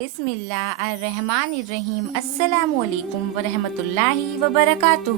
بسم اللہ الرحمن الرحیم السلام علیکم ورحمۃ اللہ وبرکاتہ۔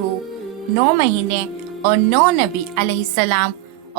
9 مہینے اور 9 نبی علیہ السلام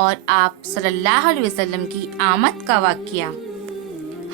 اور آپ صلی اللہ علیہ وسلم کی آمد کا واقعہ۔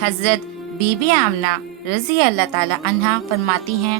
حضرت بی بی آمنہ رضی اللہ تعالی عنہا فرماتی ہیں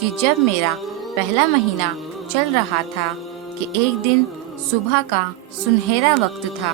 کہ جب میرا پہلا مہینہ چل رہا تھا کہ ایک دن صبح کا سنہرا وقت تھا،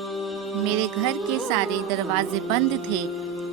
میرے گھر کے سارے دروازے بند تھے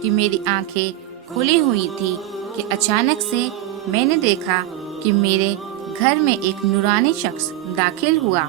کہ میری آنکھیں کھلی ہوئی تھی کہ اچانک سے میں نے دیکھا کہ میرے گھر میں ایک نورانی شخص داخل ہوا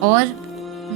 اور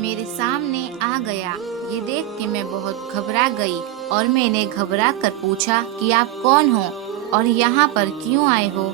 میرے سامنے آ گیا۔ یہ دیکھ کے میں بہت گھبرا گئی اور میں نے گھبرا کر پوچھا کہ آپ کون ہو اور یہاں پر کیوں آئے ہو؟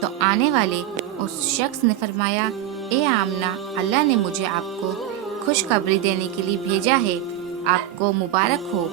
تو آنے والے اس شخص نے فرمایا، اے آمنہ، اللہ نے مجھے آپ کو خوشخبری دینے کے لیے بھیجا ہے، آپ کو مبارک ہو،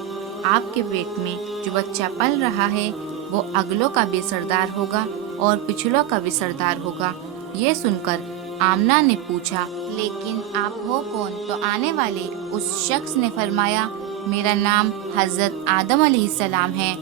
آپ کے پیٹ میں جو بچہ پل رہا ہے وہ اگلوں کا بھی سردار ہوگا اور پچھلوں کا بھی سردار ہوگا۔ یہ سن کر آمنہ نے پوچھا، لیکن آپ ہو کون؟ تو آنے والے اس شخص نے فرمایا، میرا نام حضرت آدم علیہ السلام ہے،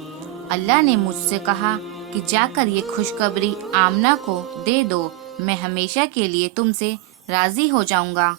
اللہ نے مجھ سے کہا کہ جا کر یہ خوشخبری آمنہ کو دے دو، میں ہمیشہ کے لیے تم سے راضی ہو جاؤں گا۔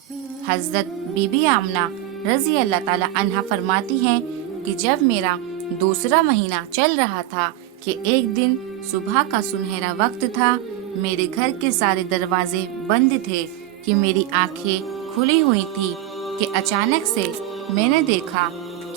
حضرت بی بی آمنہ رضی اللہ تعالی عنہا فرماتی ہیں کہ جب میرا دوسرا مہینہ چل رہا تھا کہ ایک دن صبح کا سنہرا وقت تھا، میرے گھر کے سارے دروازے بند تھے کہ میری آنکھیں کھلی ہوئی تھی کہ اچانک سے میں نے دیکھا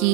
کہ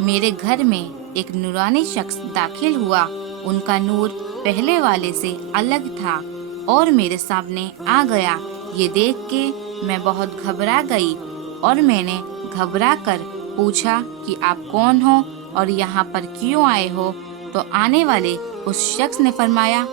میرے گھر میں ایک نورانی شخص داخل ہوا، ان کا نور پہلے والے سے الگ تھا اور میرے سامنے آ گیا۔ یہ دیکھ کے میں بہت گھبرا گئی اور میں نے گھبرا کر پوچھا کہ آپ کون ہو اور یہاں پر کیوں آئے ہو؟ تو آنے والے اس شخص نے فرمایا،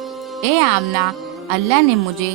اے آمنہ، اللہ نے مجھے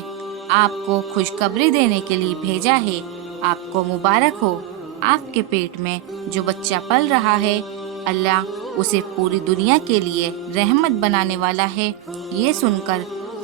آپ کو خوشخبری دینے کے لیے بھیجا ہے، آپ کو مبارک ہو، آپ کے پیٹ میں جو بچہ پل رہا ہے اللہ اسے پوری دنیا کے لیے رحمت بنانے والا ہے۔ یہ سن کر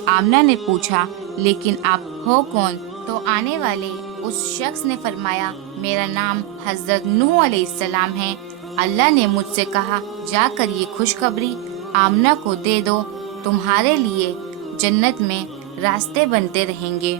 آمنہ نے پوچھا، لیکن آپ ہو کون؟ تو آنے والے اس شخص نے فرمایا، میرا نام حضرت نوح علیہ السلام ہے، اللہ نے مجھ سے کہا جا کر یہ خوشخبری آمنہ کو دے دو، تمہارے لیے جنت میں راستے بنتے رہیں گے۔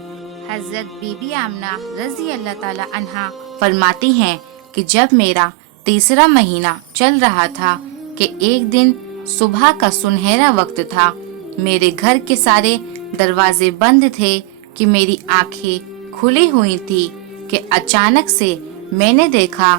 حضرت بی بی آمنہ رضی اللہ تعالی عنہا فرماتی ہیں کہ جب میرا تیسرا مہینہ چل رہا تھا کہ ایک دن صبح کا سنہرا وقت تھا، میرے گھر کے سارے دروازے بند تھے کہ میری آنکھیں کھلی ہوئی تھی کہ اچانک سے میں نے دیکھا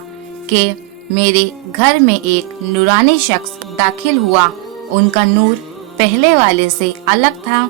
کہ میرے گھر میں ایک نورانی شخص داخل ہوا، ان کا نور پہلے والے سے الگ تھا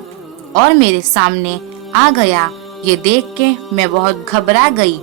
اور میرے سامنے آ گیا۔ یہ دیکھ کے میں بہت گھبرا گئی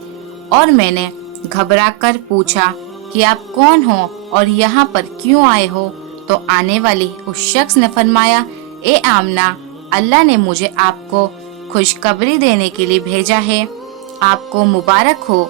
اور میں نے گھبرا کر پوچھا کہ آپ کون ہو اور یہاں پر کیوں آئے ہو؟ تو آنے والے اس شخص نے فرمایا، اے آمنہ، اللہ نے مجھے آپ کو خوشخبری دینے کے لیے بھیجا ہے، آپ کو مبارک ہو،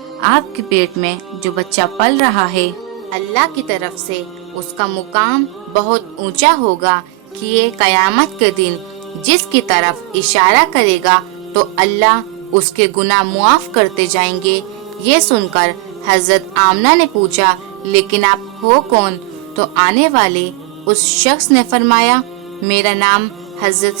آپ کے پیٹ میں جو بچہ پل رہا ہے اللہ کی طرف سے اس کا مقام بہت اونچا ہوگا کہ یہ قیامت کے دن جس کی طرف اشارہ کرے گا تو اللہ اس کے گناہ معاف کرتے جائیں گے۔ یہ سن کر حضرت آمنہ نے پوچھا، لیکن آپ ہو کون؟ تو آنے والے اس شخص نے فرمایا، میرا نام حضرت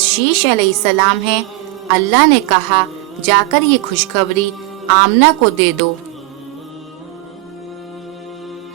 شیش علیہ السلام ہے، اللہ نے کہا جا کر یہ خوشخبری آمنہ کو دے دو۔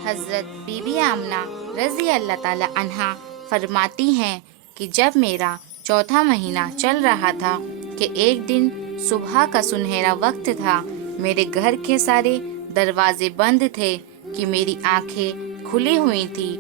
حضرت بی بی آمنہ رضی اللہ تعالی عنہا فرماتی ہیں کہ جب میرا چوتھا مہینہ چل رہا تھا کہ ایک دن صبح کا سنہرا وقت تھا، میرے گھر کے سارے دروازے بند تھے کہ میری آنکھیں کھلی ہوئی تھی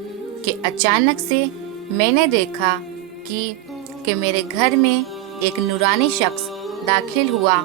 کہ اچانک سے میں نے دیکھا کہ میرے گھر میں ایک نورانی شخص داخل ہوا،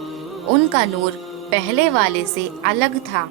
ان کا نور پہلے والے سے الگ تھا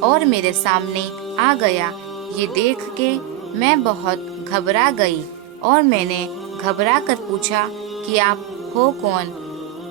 اور میرے سامنے آ گیا۔ یہ دیکھ کے میں بہت گھبرا گئی اور میں نے گھبرا کر پوچھا کہ آپ ہو کون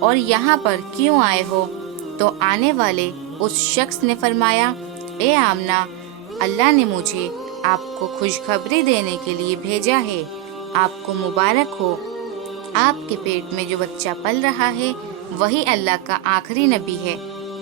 اور یہاں پر کیوں آئے ہو؟ تو آنے والے اس شخص نے فرمایا، اے آمنہ، اللہ نے مجھے آپ کو خوشخبری دینے کے لیے بھیجا ہے، آپ کو مبارک ہو، آپ کے پیٹ میں جو بچہ پل رہا ہے وہی اللہ کا آخری نبی ہے،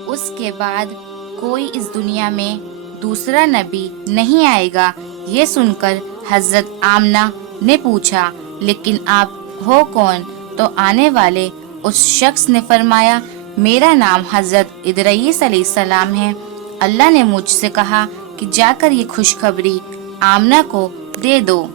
اس کے بعد کوئی اس دنیا میں دوسرا نبی نہیں آئے گا۔ یہ سن کر حضرت آمنہ نے پوچھا، لیکن آپ ہو کون؟ تو آنے والے اس شخص نے فرمایا میرا نام حضرت ادریس علیہ السلام ہے، اللہ نے مجھ سے کہا کہ جا کر یہ خوشخبری آمنہ کو دے دو۔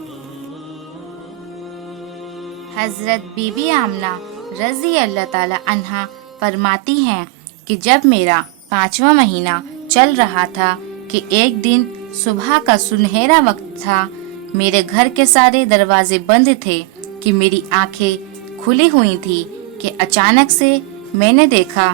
حضرت بی بی آمنہ رضی اللہ تعالی عنہا فرماتی ہیں کہ جب میرا 5واں مہینہ چل رہا تھا کہ ایک دن صبح کا سنہرا وقت تھا، میرے گھر کے سارے دروازے بند تھے کہ میری آنکھیں کھلی ہوئی تھی کہ اچانک سے میں نے دیکھا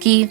کہ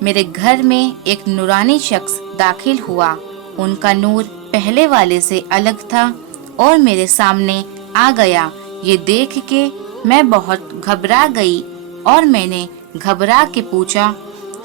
میرے گھر میں ایک نورانی شخص داخل ہوا۔ ان کا نور پہلے والے سے الگ تھا اور میرے سامنے آ گیا۔ یہ دیکھ کے میں بہت گھبرا گئی اور میں نے گھبرا کے پوچھا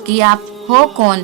کہ آپ ہو کون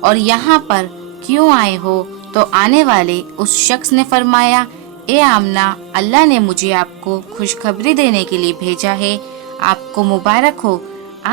اور یہاں پر کیوں آئے ہو؟ تو آنے والے اس شخص نے فرمایا اے آمنہ، اللہ نے مجھے آپ کو خوشخبری دینے کے لیے بھیجا ہے، آپ کو مبارک ہو،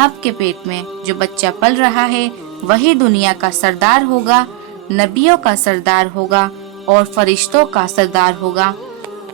آپ کے پیٹ میں جو بچہ پل رہا ہے وہی دنیا کا سردار ہوگا، نبیوں کا سردار ہوگا اور فرشتوں کا سردار ہوگا۔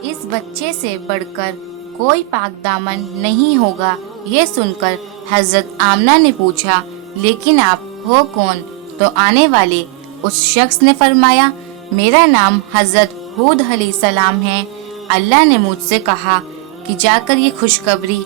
اس بچے سے بڑھ کر کوئی پاک دامن نہیں ہوگا۔ یہ سن کر حضرت آمنہ نے پوچھا لیکن آپ ہو کون؟ تو آنے والے اس شخص نے فرمایا میرا نام حضرت ہود علیہ السلام ہے، اللہ نے مجھ سے کہا کہ جا کر یہ خوشخبری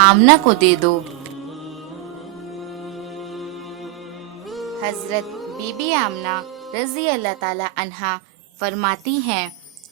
آمنہ کو دے دو۔ حضرت بی بی آمنہ رضی اللہ تعالی عنہا فرماتی ہیں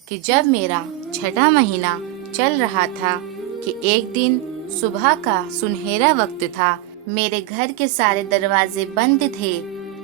کہ جب میرا 6واں مہینہ چل رہا تھا کہ ایک دن صبح کا سنہرا وقت تھا، میرے گھر کے سارے دروازے بند تھے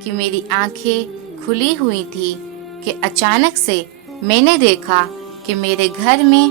کہ میری آنکھیں کھلی ہوئی تھی کہ اچانک سے میں نے دیکھا کہ میرے گھر میں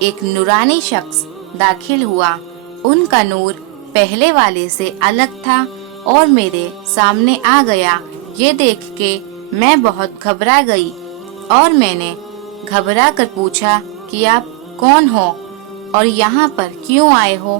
ایک نورانی شخص داخل ہوا۔ ان کا نور پہلے والے سے الگ تھا اور میرے سامنے آ گیا۔ یہ دیکھ کے میں بہت گھبرا گئی اور میں نے گھبرا کر پوچھا کہ آپ کون ہو اور یہاں پر کیوں آئے ہو؟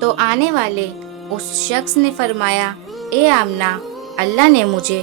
تو آنے والے اس شخص نے فرمایا اے آمنہ، اللہ نے مجھے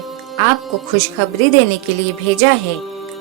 آپ کو خوشخبری دینے کے لیے بھیجا ہے،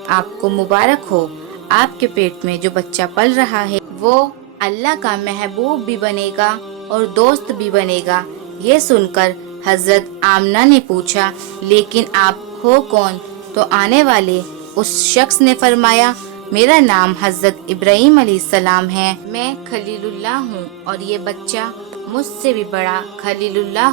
آپ کو مبارک ہو، آپ کے پیٹ میں جو بچہ پل رہا ہے وہ اللہ کا محبوب بھی بنے گا اور دوست بھی بنے گا۔ یہ سن کر حضرت آمنہ نے پوچھا لیکن آپ ہو کون؟ تو آنے والے اس شخص نے فرمایا میرا نام حضرت ابراہیم علیہ السلام ہے، میں خلیل اللہ ہوں اور یہ بچہ مجھ سے بھی بڑا خلیل اللہ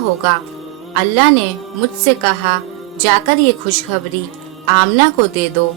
ہوگا۔ اللہ نے مجھ سے کہا جا کر یہ خوشخبری آمنہ کو دے دو۔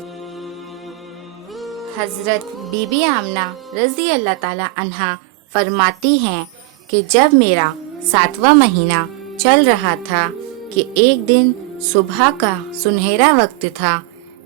حضرت بی بی آمنہ رضی اللہ تعالی عنہا فرماتی ہیں کہ جب میرا 7واں مہینہ چل رہا تھا کہ ایک دن صبح کا سنہرا وقت تھا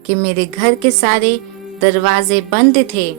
کہ میرے گھر کے سارے دروازے بند تھے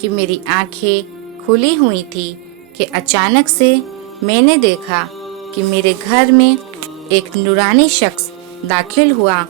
کہ میری آنکھیں کھلی ہوئی تھی کہ اچانک سے میں نے دیکھا کہ میرے گھر میں ایک نورانی شخص داخل ہوا۔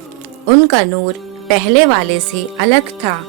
ان کا نور پہلے والے سے الگ تھا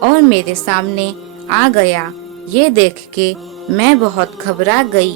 اور میرے سامنے آ گیا۔ یہ دیکھ کے میں بہت گھبرا گئی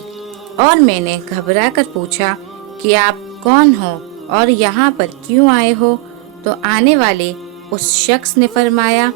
اور میں نے گھبرا کر پوچھا کہ آپ کون ہو اور یہاں پر کیوں آئے ہو؟ تو آنے والے اس شخص نے فرمایا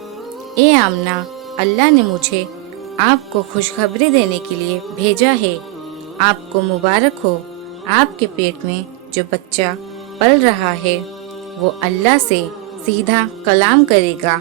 اے آمنہ، اللہ نے مجھے آپ کو خوشخبری دینے کے لیے بھیجا ہے، آپ کو مبارک ہو، آپ کے پیٹ میں جو بچہ پل رہا ہے وہ اللہ سے سیدھا کلام کرے گا۔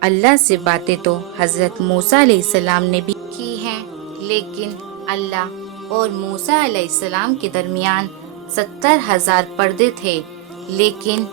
اللہ سے باتیں تو حضرت موسیٰ علیہ السلام نے بھی کی ہیں، لیکن اللہ اور موسیٰ علیہ السلام کے درمیان 70,000 پردے تھے، لیکن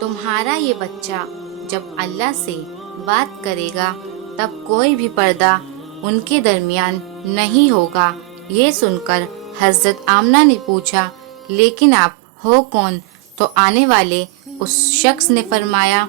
تمہارا یہ بچہ جب اللہ سے بات کرے گا تب کوئی بھی پردہ ان کے درمیان نہیں ہوگا۔ یہ سن کر حضرت آمنہ نے پوچھا لیکن آپ ہو کون؟ تو آنے والے اس شخص نے فرمایا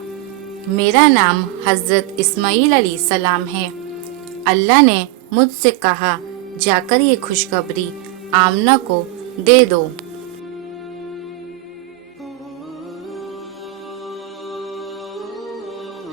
میرا نام حضرت اسماعیل علیہ السلام ہے، اللہ نے مجھ سے کہا جا کر یہ خوشخبری آمنہ کو دے دو۔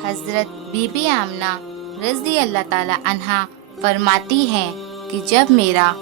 حضرت بی بی آمنہ رضی اللہ تعالی عنہا فرماتی ہیں کہ جب میرا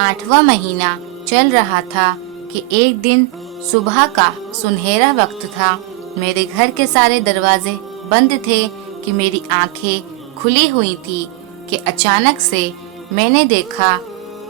8واں مہینہ چل رہا تھا کہ ایک دن صبح کا سنہرا وقت تھا، میرے گھر کے سارے دروازے بند تھے کہ میری آنکھیں کھلی ہوئی تھی کہ اچانک سے میں نے دیکھا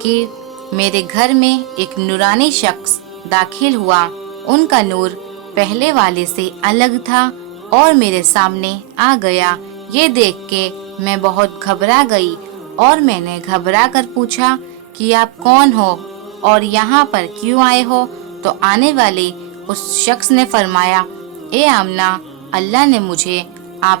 کہ میرے گھر میں ایک نورانی شخص داخل ہوا. ان کا نور پہلے والے سے الگ تھا اور میرے سامنے آ گیا. یہ دیکھ کے میں بہت گھبرا گئی اور میں نے گھبرا کر پوچھا کہ آپ کون ہو اور یہاں پر کیوں آئے ہو؟ تو آنے والے اس شخص نے فرمایا، اے آمنہ، اللہ نے مجھے آپ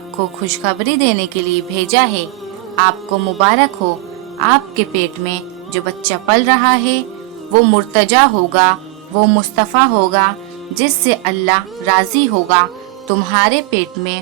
کو خوشخبری دینے کے لیے بھیجا ہے. آپ کو مبارک ہو. آپ کے پیٹ میں جو بچہ پل رہا ہے وہ مرتجا ہوگا، وہ مصطفیٰ ہوگا جس سے اللہ راضی ہوگا. تمہارے پیٹ میں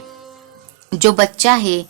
جو بچہ ہے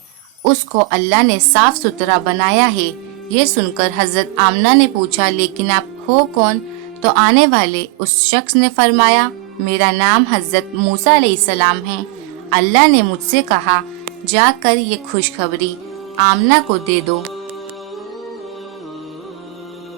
اس کو اللہ نے صاف ستھرا بنایا ہے. یہ سن کر حضرت آمنہ نے پوچھا، لیکن آپ ہو کون؟ تو آنے والے اس شخص نے فرمایا، میرا نام حضرت موسیٰ علیہ السلام ہے. اللہ نے مجھ سے کہا جا کر یہ خوشخبری آمنہ کو دے دو.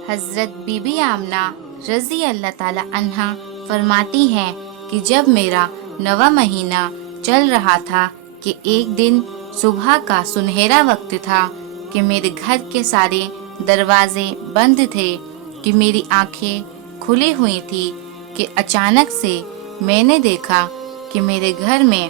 حضرت بی بی آمنہ رضی اللہ تعالی عنہا فرماتی ہیں کہ جب میرا 9واں مہینہ چل رہا تھا کہ ایک دن صبح کا سنہرا وقت تھا کہ میرے گھر کے سارے دروازے بند تھے، کہ میری آنکھیں کھلی ہوئی تھی کہ اچانک سے میں نے دیکھا کہ میرے گھر میں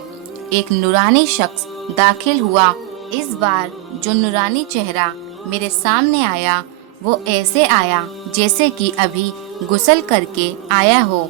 ایک نورانی شخص داخل ہوا. اس بار جو نورانی چہرہ میرے سامنے آیا وہ ایسے آیا جیسے کہ ابھی غسل کر کے آیا ہو.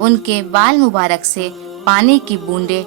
ان کے بال مبارک سے پانی کی بوندیں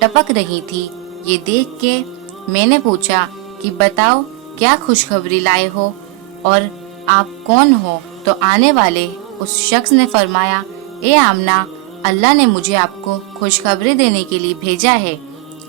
ٹپک رہی تھی. یہ دیکھ کے میں نے پوچھا کہ بتاؤ کیا خوشخبری لائے ہو اور آپ کون ہو؟ تو آنے والے اس شخص نے فرمایا، اے آمنہ، اللہ نے مجھے آپ کو خوشخبری دینے کے لیے بھیجا ہے.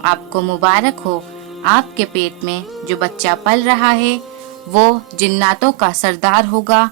آپ کو مبارک ہو. آپ کے پیٹ میں جو بچہ پل رہا ہے وہ جناتوں کا سردار ہوگا،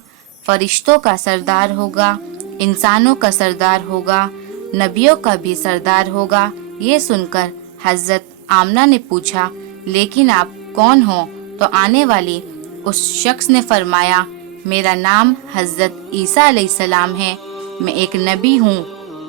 فرشتوں کا سردار ہوگا، انسانوں کا سردار ہوگا، نبیوں کا بھی سردار ہوگا. یہ سن کر حضرت آمنہ نے پوچھا، لیکن آپ کون ہو؟ تو آنے والی اس شخص نے فرمایا، میرا نام حضرت عیسیٰ علیہ السلام ہے. میں ایک نبی ہوں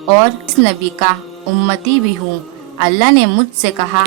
اور اس نبی کا امتی بھی ہوں. اللہ نے مجھ سے کہا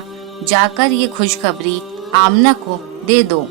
جا کر یہ خوشخبری آمنہ کو دے دو.